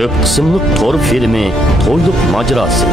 Köp qismliq tor filmi To'yliq mojarosi.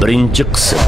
Birinchi qism.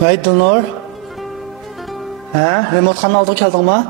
Hey Dilnur. Ha, remote-xonni oldiga keldingmi?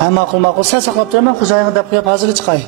Ha, ma'qul. Sen saqlab turaman, xo'jayinga deb qo'yib hozir chiqay.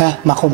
Ha, ma'qul.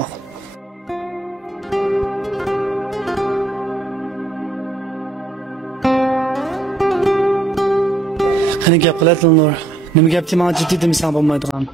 Qani gap qiladi Dilnur. Nima gap deyman, jiddiy demisan bo'lmaydigan.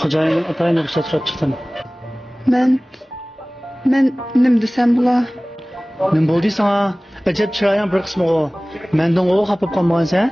Xo'jayinga atayni ruxsat so'rab chiqdim. Men nima desam bular? Nima bo'ldi sana? Ajab chiroying bir qismi o. Mendan o xafa qolmagansan?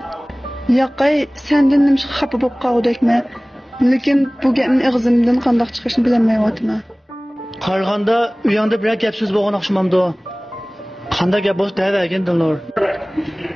Yo'qay, sendan nima xafa bo'lib qolgudekman. Lekin bu gapning og'zimdan qanday chiqishini bilmayapman. Qaraganda uyingda bir gap so'z bo'lgan o'xshamamdi. Qanday gap bo'lsa deyvergin Dilnur.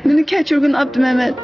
Meni kechirgin Abdumamat.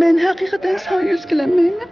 Men haqiqatan sana yuz kelmayman.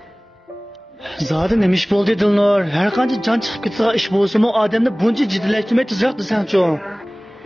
Zodi nima ish bo'ldi Dilnur? Har qancha jon chiqib ketsa ish bo'lsa-mu odamni buncha jiddiylashtırmay tezroq desan-chi.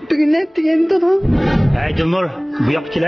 Bugun ne degan dadam? Hey Dilnur, bu yoqqa kel.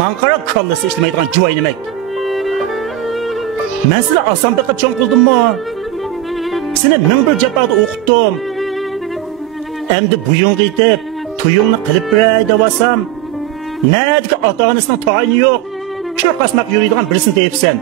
Manqara kallasi ishlamaydigan juvoy nimak. Men sizlar oson biqib cho'ng qildimmi? Seni ming bir japoda o'qitdim. Endi buyunga yetib, to'yingni qilib beray devasam, nadiki ota-onasining tayini yo'q. Shu qasmaq yuradigan birisini tepsan.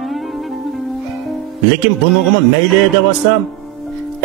Lekin buningmi mayli devasam,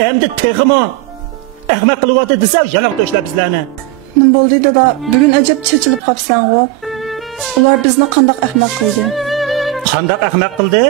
endi texmi ahmoq qilyapti desa, yaloq tashlab bizlarni. Nima bo'ldi dada? Bugun ajab chechilib qopsan-ku. Ular bizni qanday ahmoq qildi? Qanday ahmoq qildi?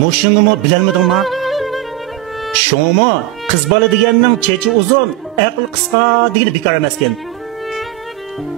Mushunimi bilolmadingmi? Shumi qiz bola deganning chechi uzun, aql qisqa degani bekor emasken.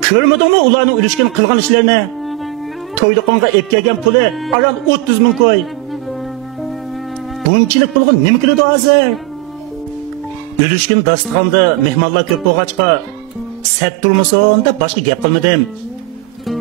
Ko'rmadingmi ularning ulishgan qilgan ishlarini? To'yliqonga ep kelgan puli aran 30 ming qo'y. Bunchilik pulga nima qiladi hozir? Ulishgan dasturxonda mehmonlar ko'p bo'lg'achqa sat turmasin deb boshqa gap qilmadim.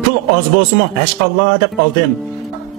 Pul oz bo'lsa-mu hashqallah deb oldim.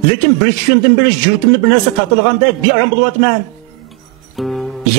Lekin bir kundan beri yurtimni bir narsa tatilgandek bearam bo'lyapman.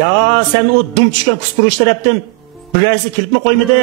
Ya sen o dum tushgan kuspurish tarafdan birasi kelibmi qo'ymadi?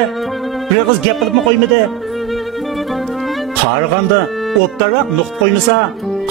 Bir qiz gap qilibmi qo'ymadi? Qaraganda o'ptaroq nuqta qo'ymasa,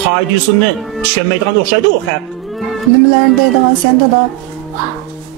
qoida usulni tushunmaydigan o'xshaydi u haq. Nimalarni deydigan sen dada?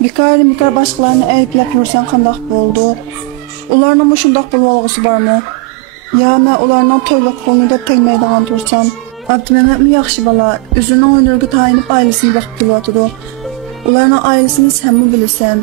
Bekor boshqalarni ayblab yursan qanday bo'ldi? Ularning shundoq bo'lg'isi bormi? Ya men ularning to'yliq pulini deb tegmaydigan tursam, Abdumamat yaxshi bola, o'zining o'rniga tayinib oilasini boqib kelyotdi. Ularning oilasini sen mi bilasan?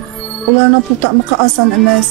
Ularning pul topmoqi oson emas.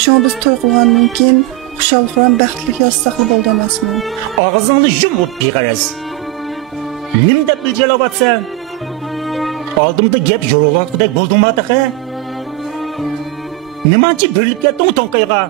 Shuni biz to'y qilgandan keyin xushal-xuram, baxtli yossaqli bo'ldi emasmi? Og'zingni yumib beqaraz. Nim deb biljalavatsan? Oldimda gap yo'rg'oqdek bo'ldingmi ataqa? Nimanchi birilib ketding to'nqayga?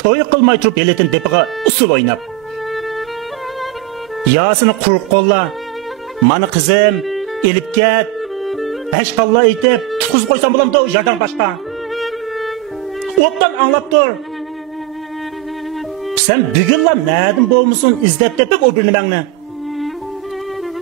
To'y qilmay turib eletin depiga usul o'ynab. Yasini quruq qo'lla. Mani qizim elib ket. Hashqalla aytib, tutqizib qo'ysam bo'lamdi, yerdan boshqa. O'tdan anglab tur. Sen bugunlar na'dim bo'lmasin izlab tepib o bir nimangni.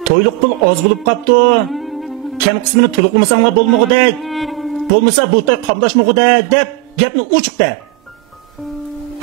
To'yliq pul oz bo'lib qopti. Kam qismini to'liqmasanglar bo'lmog'idek. Bo'lmasa bu to'y qamdashmog'idek deb gapni uchiqda.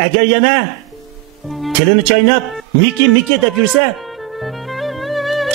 Agar yana tilini chaynab, miki deb yursa,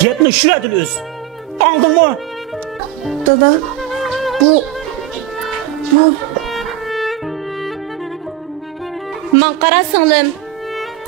gapni shuradil o'z. Aldingmi? Dada, bu Man qara singlim.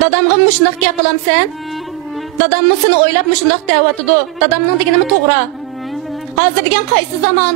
Dadamga mushundoq gap qilamsan? Dadammi seni o'ylab mushundoq da'vatidi. Dadamning deganimi to'g'ri. Hozir degan qaysi zamon?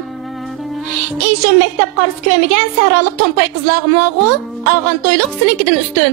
Shu maktab qarisi ko'migan sahroliq to'mpay qizlarga mo'g'u, og'an to'yliq seninkidan ustun.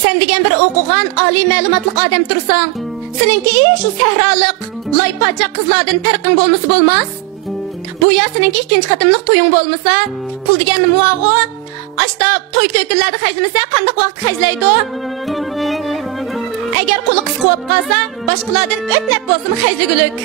Sen degan bir o'qigan, oliy ma'lumotli odam tursan, seninki shu sahroliq, laypacha qizlardan farqing bo'lmasa bo'lmas. Bu ya seninki ikkinchi qatimliq to'ying bo'lmasa, pul deganni mo'g'u, ashta to'y to'kinlarda xajlamasa qanday vaqt xajlaydi? Agar qo'li qisqa bo'lib qolsa, boshqalardan o'tnab bo'lsa xajlagulik.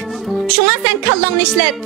Shunga sen kallangni ishlat.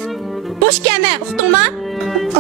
Bosh kelma, uqdingmi?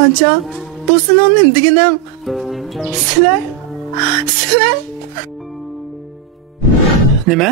Ancha, bu sening nim deganing? Sizlar Nima?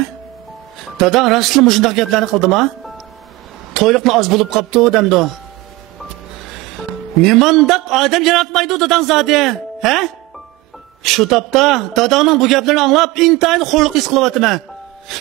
Dadang rostli mushundaq gaplarni qildimi? To'yliqni oz bo'lib qopti demdi. Nimandaq odam yaratmaydi dadang zodi, ha? Shu topda dadangning bu gaplarni anglab, intayin xo'rliq his qilyapman.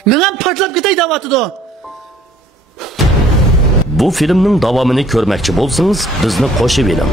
Men ham portlab ketay deyapti. Bu filmning davomini ko'rmoqchi bo'lsangiz, bizni qo'shib eling.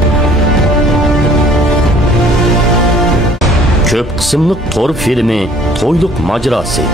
Ko'p qismli to'r filmi To'yliq mojarosi.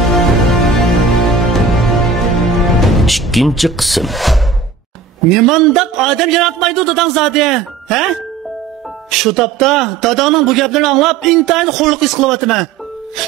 Ikkinchi qism. Nimandaq odam yaratmaydi dadang zodi, ha? Shu topda dadangning bu gaplarni anglab, intayin xo'rliq his qilyapman.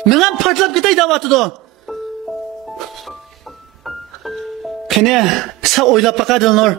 Men ham portlab ketay deyapti. Qani, sen o'ylab baqa Dilnur.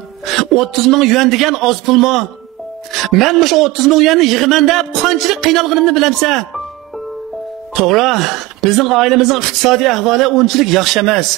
30 ming yuan degan oz pulmi? Men mush 30 ming yuanni yig'iman deb qanchalik qiynalganimni bilamsan. To'g'ri, bizning oilamizning iqtisodiy ahvoli unchalik yaxshi emas.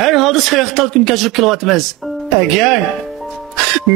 Har holda sayyohtal kun kechirib kelyapmiz. Agar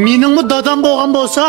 mening dadam bo'lgan bo'lsa,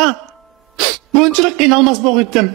bunchalik qiynalmas bo'lgandim.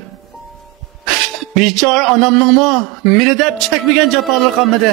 Bechora onamningmi meni deb chekmagan jafolar qolmadi.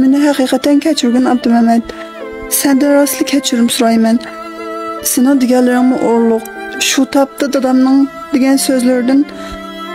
Meni haqiqatan kechirgin Abdumamat. Sendan rostli kechirim so'rayman. Sening deganlaringni o'rliq. Shu topda dadamning degan so'zlaridan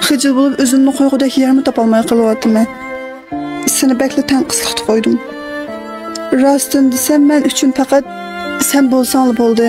xijil bo'lib o'zimni qo'yg'udek yerimni topolmay qolyapman. Seni bekli tanqisliqda qo'ydim. Rostdan desam, men uchun faqat sen bo'lsang bo'ldi.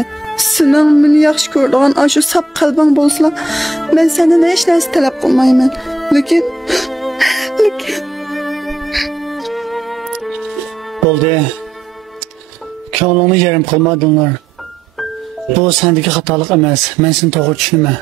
Sening meni yaxshi ko'radigan shu sap qalbing bo'lsa, men sendan hech narsa talab qilmayman. Lekin bo'ldi. Ko'nglingni yerim qilmadinglar. Bu sendagi xatolik emas. Men seni to'g'ri tushunaman.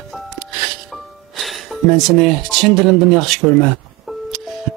Men seni chin dilimdan yaxshi ko'raman.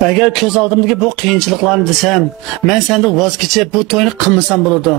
Agar ko'z oldimdagi bu qiyinchiliklarni desam, men sendan voz kechib bu to'yni qilmasam bo'ladi.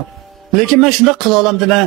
Lekin men shunday qila olamdimi?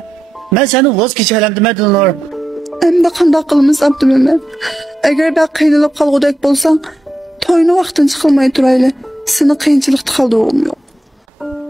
Men seni voz kecha olamdimi Dilnur? Endi qanday qilamiz Abdumamat? Agar ben qiynalib qolgudek bo'lsang, to'yni vaqtincha qilmay turayli. Seni qiyinchilikda qoldirg'im yo'q.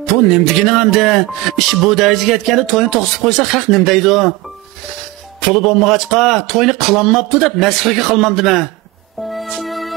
Bu nim deganing hamda ish bu darajaga yetganda to'yni to'qsib qo'ysa haq nim deydi. Puli bo'lmag'achqa to'yni qilolmabdi deb masxaraga qilmamdimi?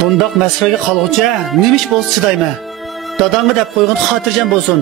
Bundaq masxaraga qolg'ucha nima ish bo'lsa chidayman. Dadangga deb qo'ygan xotirjam bo'lsin.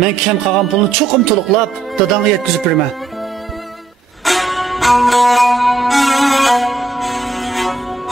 Men kam qolgan pulni cho'qim to'liqlab dadangga yetkazib beraman.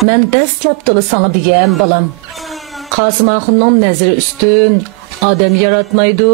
Men dastlab to'la sana degan balam. Qosim Axunning nazari ustun, odam yaratmaydi,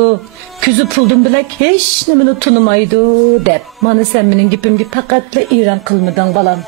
ko'zi puldan bilak hech nimani tunimaydi deb. Mana sen mening gapimga faqatla iran qilmading balam.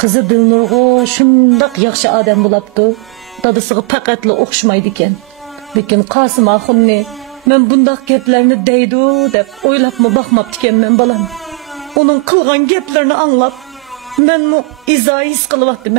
Qizi Dilnurg'o shundoq yaxshi odam bo'libdi, dadasiga faqatla o'xshamaydi ekan. Lekin Qosim Axunni men bundoq gaplarni deydi deb o'ylabmi baxmabdi ekan men balam. Onun qilgan gaplarini anglab, men mu izohis qilyaptim.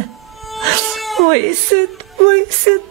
Voy sit.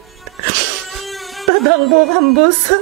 Dadang bo'lgan bo'lsa.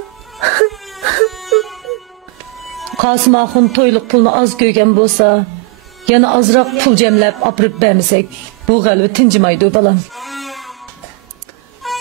Qosim Axun to'yliq pulni oz ko'ygan bo'lsa, yana ozroq pul jamlab opirib bermasak, bu g'alva tinjimaydi balam.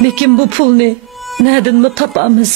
Lekin bu pulni nerdanmi topamiz?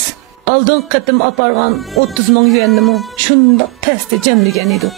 Oldin qatim apargan 30 ming yuannimi shundoq tasti jamlagan edik.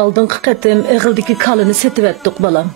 Oldingi qatim Ig'ildagi kalini setib etdik balam.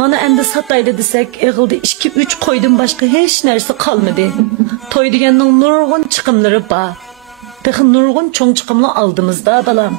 Mana endi sataydi desek, Ig'ilda 2-3 qo'ydan boshqa hech narsa qolmadi. To'y deganning nurg'un chiqimlari bor. Texi nurg'un cho'ng chiqimlar oldimizda balam.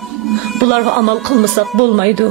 Bularga amal qilmasak bo'lmaydi.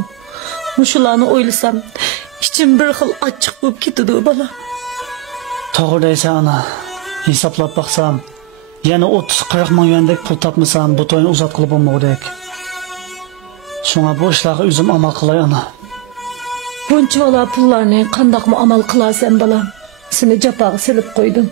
Mushularni o'ylasam, ichim bir xil ochiq bo'lib ketadi balam. To'g'ri deysan ana. Hisoblab baqsam, yana 30-40 ming yuandek pul topmasam, bu to'yni uzatqilib bo'lmaydi. Şuna bu işlerge üzüm amal qilay ana. Buncha ola pullarni qandaqmi amal qilasan balam? Seni japaga silib qo'ydim.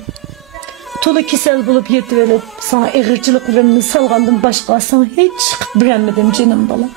To'la kasal bo'lib yetib olib, sana ig'irchiliklarni salgandan boshqa sen hech chiqib bermadim jinim balam.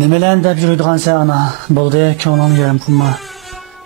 Nimalarni deb yuradigansan ana? Bo'ldi, ko'nglimni yerim qilma.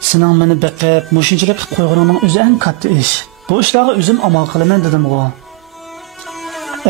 Sening meni beqib, mushunchalik qilib qo'yganing o'zi ham katta ish. Bu ishlarga o'zim amal qilaman dedim-ku.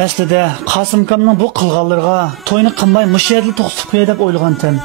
Aslida Qosim akamning bu qilganlariga to'yni qilmay mushayadli to'qsib qo'yay deb o'ylagandim.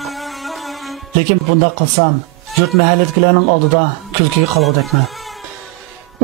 Lekin bunda qilsam, yurt mahalladagilarning oldida kulkiga qolgudakman.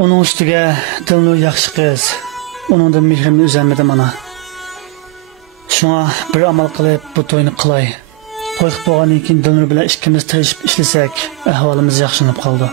Uning ustiga Dilnur yaxshi qiz. Uningdan mehrimni uzamadim ana. Shuna bir amal qilib bu to'yni qilay. Qo'yib bo'lgandan keyin Dilnur bilan ikkimiz tirishib ishlasak, ahvolimiz yaxshilanib qoldi.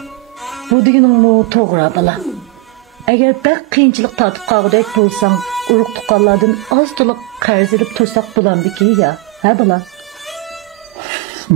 Bu deganingmi to'g'ri balam. Agar bak qiyinchilik tatib qolgudek bo'lsang, urug' tuqqanlardan oz to'liq qarz olib tursak bo'lamdiki ya. Ha balam.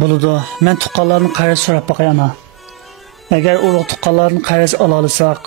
Bo'ladi. Men tuqqanlarni qarz so'rab boqay ana. Agar urug' tuqqanlarni qarz ola olsak,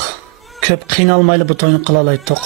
ko'p qiynalmayli bu to'yni qila olaydik.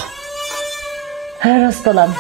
Ha rost balam.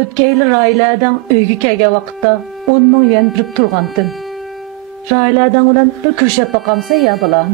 O'tgan yil Rayladan uyga kelgan vaqtda 10 ming yuan birib turgandim. Rayladan bilan bir ko'rishib boqamsa ya balam.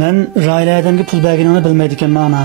Men Rayladanga pul berganini bilmaydi ekanman ana.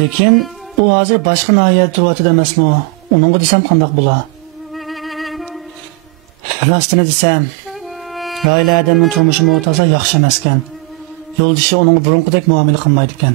Lekin u hozir boshqa nahiyaga turyapti emasmi? Uningga desam qanday bo'lar? Rostini desam, Rayladanning turmushi toza yaxshi emas ekan. Yo'ldishi uning burunqidek muomala qilmaydi ekan.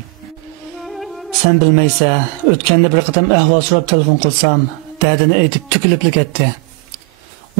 Sen bilmaysa, o'tganda bir qatam ahvol so'rab telefon qilsam, dardini aytib tukilib ketdi.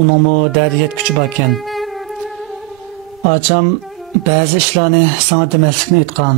Uningmi dardi yetkuchi bor ekan. Acham ba'zi ishlarni sana demaslikni aytgan.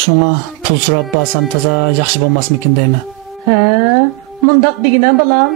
Shunga pul so'rab borsam toza yaxshi bo'lmasmikin deymi? Ha, mundaq deginan balam.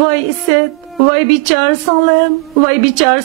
Voy iset, voy bichar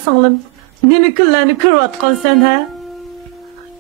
singlim. Nima kunlarni ko'rayotgansan ha?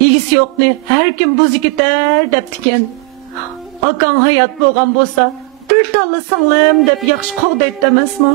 İgisi yo'qni har kim buzi ketar debdikan. Akang hayot bo'lgan bo'lsa, bir talla singlim deb yaxshi qo'g'daydi emasmi?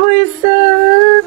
Voyset.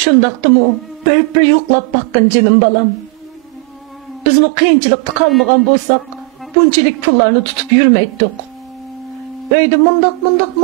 Shundaqdimi? Bir yo'qlab baqqan jinim balam. Bizmi qiyinchilikda qolmagan bo'lsak, bunchalik pullarni tutib yurmaydik. Uyda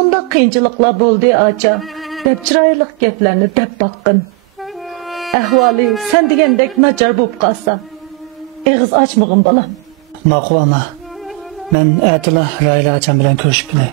mundaq qiyinchiliklar bo'ldi acha. Deb chiroyli gaplarni deb baqqan. Ahvoli sen degandek nachar bo'lib qolsa, eg'iz ochmag'in balam. Ma'qul ana. Men atila Rayla acham bilan ko'rishib kelay.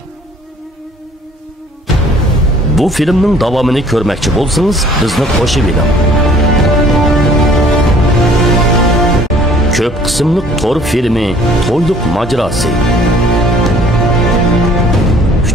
Bu filmning davomini ko'rmoqchi bo'lsangiz, bizni qo'shib eling. Ko'p qismli to'r filmi To'yliq mojarosi.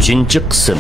3-qism.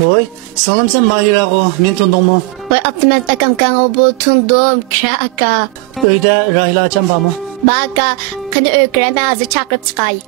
Voy, sanırım sen Mahirago, men tundum mu? Voy, Abdümet akam kan o bu tundum, kira aka. Öyde Rahila açan var mı? Baka, kını öyküreme hazır çakırıp çıkay.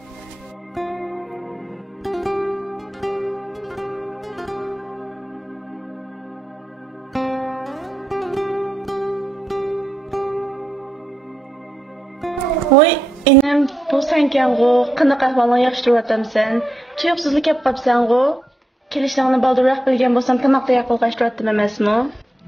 Voy, inem bu senken go, qanday ahvolni yaxshi turibsan? Tuyuqsizlik yapqapsan go. Kelishlarni balduroq bilgan bo'lsam, tamoqda yaqilqash turibdim emasmi?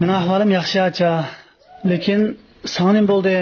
Mening ahvolim yaxshi acha, lekin sonim bo'ldi,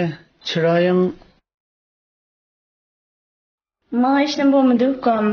chiroying. Mana ishim bo'lmadi ukam.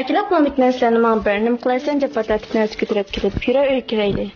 Aklab mamik narsalarni men bir nim qilasan deb patatni narsa ko'tarib kelib, yura uy kirayli.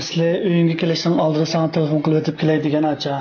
Asli uyingga kelishdan oldin sana telefon qilib o'tib kelay degan acha.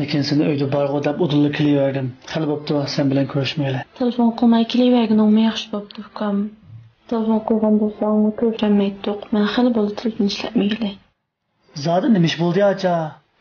Lekin seni uyda borg'u deb udulli kelaverdim. Hali bo'pti, sen bilan ko'rishmayli. Telefon qilmay kelaverganing yaxshi bo'pti ukam. Telefon qilgan bo'lsam, ko'rishmaydik. Men hali bo'ldi telefon ishlatmayli. Zodi nima ish bo'ldi acha?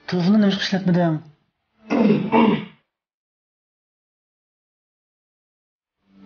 Telefonni nima ishlatmading?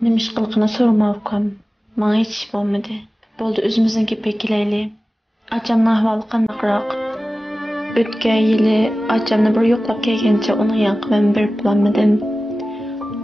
Nima ish qilqini so'rama ukam. Men hech ish bo'lmadi. Bo'ldi, o'zimizga kelayli. Acamning ahvoli qanaqroq? O'tgan yili acamni bir yo'qlab kelgancha uni yanqimam berib bo'lmadim.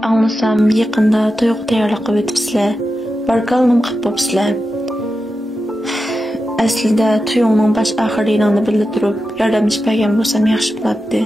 Anglasam yaqinda to'yga tayyorlik qilib o'tibsizlar. Barkalnim qilib bo'psizlar. Aslida to'yingning bosh oxirini bilib turib, yordamchi bergan bo'lsam yaxshi bo'lardi.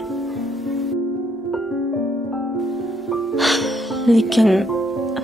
Lekin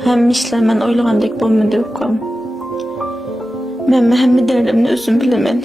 hamma ishlar men o'ylagandek bo'lmadi ukam. Men hamma dardimni o'zim bilaman.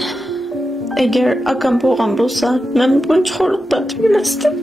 Agar akam bo'lgan bo'lsa, men buncha xo'rlikdan bilmasdim.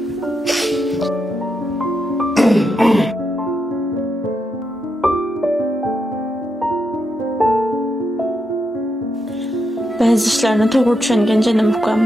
Ba'zi ishlarni to'g'ri tushungan jonim ukam.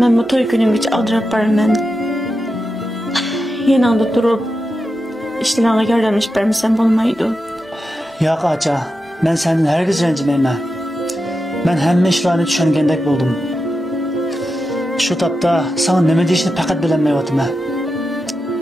Men bu to'y kunimgacha aldirab boraman. Yanangda turib, ishlarga yordamlash bermasam bo'lmaydi. Yo'q acha, men sendan hargiz ranjimayman. Men hamma ishlarni tushungandek bo'ldim. Shu topda sana nima deyishni faqat bilmayapman.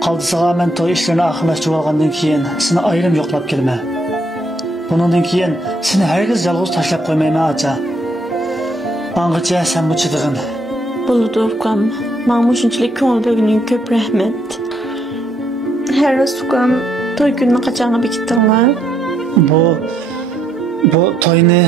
Qaldisiga men to'y ishlarini oxirlashtirib olgandan keyin seni ayrim yo'qlab kelma. Bundan keyin seni hargiz yolg'iz tashlab qo'ymayman, acha. Angacha sen bu chidig'in. Bo'ldi ukam. Menga shunchalik ko'ngil bo'lganing ko'p rahmat. Harris ukam, to'y kunini qachonga bekitdinglar? Bu to'yni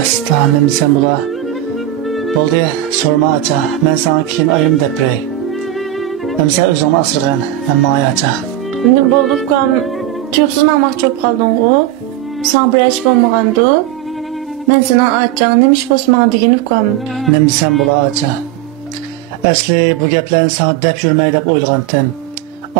aslan sen bula. Bo'ldi, sorma acha. Men sana keyin ayrim deb beray. Hamsa o'zingni asirgan, men menga acha. Ne bo'ldi ukam? Tuyuqsiz maqmoqchi bo'lib qolding-ku. Sen bir ish bo'lmagandi. Men seni achang nima ish bo'lsa degan ukam. Nima sen bula acha. Asli bu gaplarni sana deb yurmay deb o'ylagandim.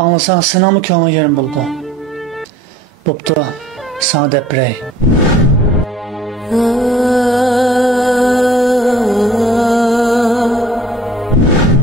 Anglasang seningmi ko'ngil yerim bo'ldi. Bo'pti, sana deb beray.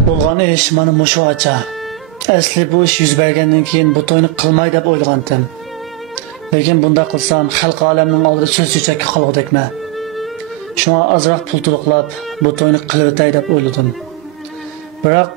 Bo'lgan ish mana mushu acha. Asli bu ish yuz bergandan keyin bu to'yni qilmay deb o'ylagandim. Lekin bunda qilsam xalq olamning oldida so'z so'chakka qolg'udekman. Shunga azroq pul to'liqlab bu to'yni qilib o'tay deb o'yladim. Biroq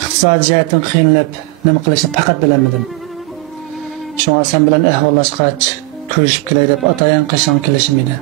iqtisodiy jihatdan qiynalib nima qilishni faqat bilmadim. Shunga sen bilan ahvollashgach ko'rishib kelay deb atayan qachon kelishim edi.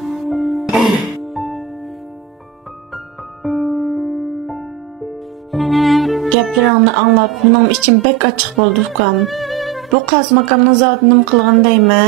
Gaplaringni anglab, mening ichim bek ochiq bo'ldi ukam. Bu Qosim akamning zotini nima qilgandaymi?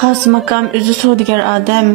Qosim akam o'zi savdogar odam,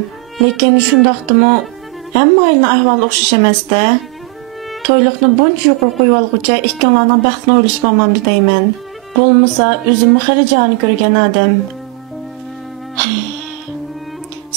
lekin shundaqdimi, hamma oilaning ahvoli o'xshash emas-da. To'yliqni buncha yuqori qo'yib olguncha ikkalarining baxtini o'ylashib olmamdi deyman. Bo'lmasa o'zimni xili joni ko'rgan odam.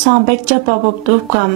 Sen bek jafo bo'pti ukam.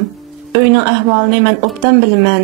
Uyning ahvolini men obdan bilaman.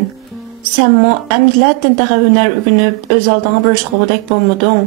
Senmi amdilatdan taxavvunar o'rganib o'z oldingga bir ish qilgudek bo'lmading.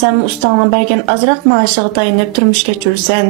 Senmi ustangdan bergan azroq maoshiga tayinib turmush kechirsan.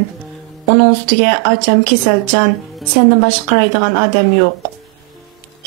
Uning ustiga acham kasaljon, sendan boshqa qaraydigan odam yo'q.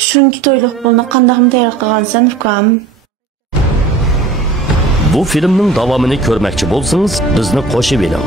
Shuncha to'yliq pulni qandaqmi tayyor qilgansan ukam? Bu filmning davomini ko'rmoqchi bo'lsangiz, bizni qo'shib eling.